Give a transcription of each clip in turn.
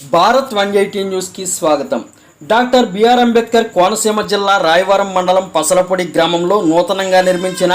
భారత్ 180 న్యూస్కి స్వాగతం. Doctor BR Ambedkar Konaseema జిల్లా రాయవరం మండలం పసలపొడి గ్రామంలో నూతనంగా నిర్మించిన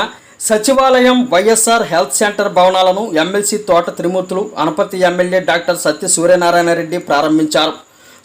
సచివాలయం, వైఎస్ఆర్ హెల్త్ సెంటర్ భవనాలను ఎమ్మెల్సీ తోట త్రిమూర్తులు, అనపర్తి ఎమ్మెల్యే డాక్టర్ సత్య సూర్యనారాయణ రెడ్డి ప్రారంభించారు.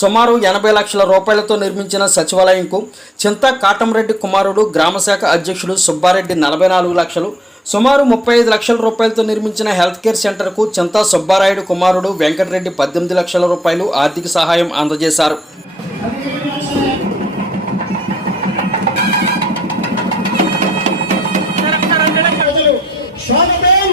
సుమారు 80 లక్షల రూపాయలతో నిర్మించిన సచివాలయంకు చింతా కాటంరెడ్డి కుమారుడు, గ్రామశాఖ అధ్యక్షుడు సుబ్బారెడ్డి 44 లక్షలు, సుమారు 35 లక్షల రూపాయలతో నిర్మించిన హెల్త్ కేర్ సెంటర్కు చింతా సుబ్బారాయుడు కుమారుడు వెంకటరెడ్డి 18 లక్షల రూపాయలు ఆర్థిక సహాయం అందజేశారు.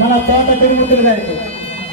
మన తోట తిరుమూర్తులు గారికి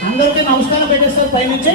అందరికీ నమస్కారం పెట్టేస్తారు. పైనుంచి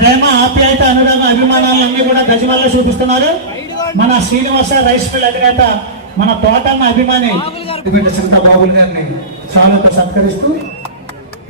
ప్రేమ, ఆప్యాయత, అనురాగ, అభిమానాలన్నీ కూడా గజమాల్లో చూపిస్తున్నారు. మన శ్రీనివాస రైస్ మిల్ అధినేత, మన తోటన్న అభిమాని చింతా బాబుల్ గారిని సాలుతో సత్కరిస్తూ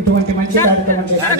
ఇటువంటి మంచి కార్యక్రమం చేస్తారు.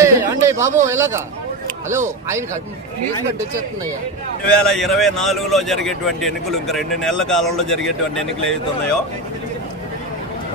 2024లో జరిగేటువంటి ఎన్నికలు, ఇంకా 2 నెలల కాలంలో జరిగేటువంటి ఎన్నికలు ఏవైతే ఉన్నాయో,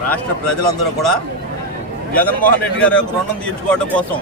రాష్ట్ర ప్రజలందరూ కూడా జగన్మోహన్ రెడ్డి గారి యొక్క రుణం తీర్చుకోవడం కోసం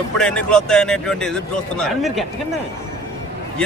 ఎప్పుడు ఎన్నికలు వస్తాయనేటువంటి ఎదురు చూస్తున్నారు.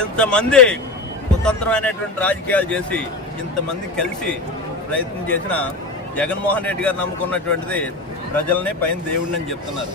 ఇంతమంది స్వతంత్రమైనటువంటి రాజకీయాలు చేసి, ఇంతమంది కలిసి ప్రయత్నం చేసిన జగన్మోహన్ రెడ్డి గారు నమ్ముకున్నటువంటిది ప్రజలనే పైన దేవుడిని అని చెప్తున్నారు.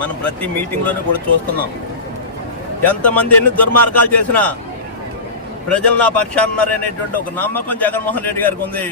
మనం ప్రతి మీటింగ్లోనే కూడా చూస్తున్నాం. ఎంతమంది ఎన్ని దుర్మార్గాలు చేసినా ప్రజలు నా పక్షాన ఉన్నారనేటువంటి ఒక నమ్మకం జగన్మోహన్ రెడ్డి గారికి ఉంది.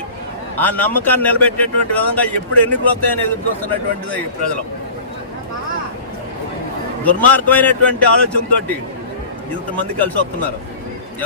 ఆ నమ్మకాన్ని నిలబెట్టేటువంటి విధంగా ఎప్పుడు ఎన్నికలు వస్తాయని ఎదురు చూస్తున్నటువంటిది ప్రజలు. దుర్మార్గమైనటువంటి ఆలోచనతో ఇంతమంది కలిసి వస్తున్నారు.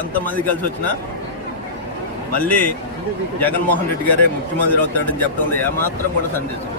ఎంతమంది కలిసి వచ్చినా మళ్ళీ జగన్మోహన్ రెడ్డి గారే ముఖ్యమంత్రి అవుతాడని చెప్పడంలో ఏమాత్రం కూడా సందేశం.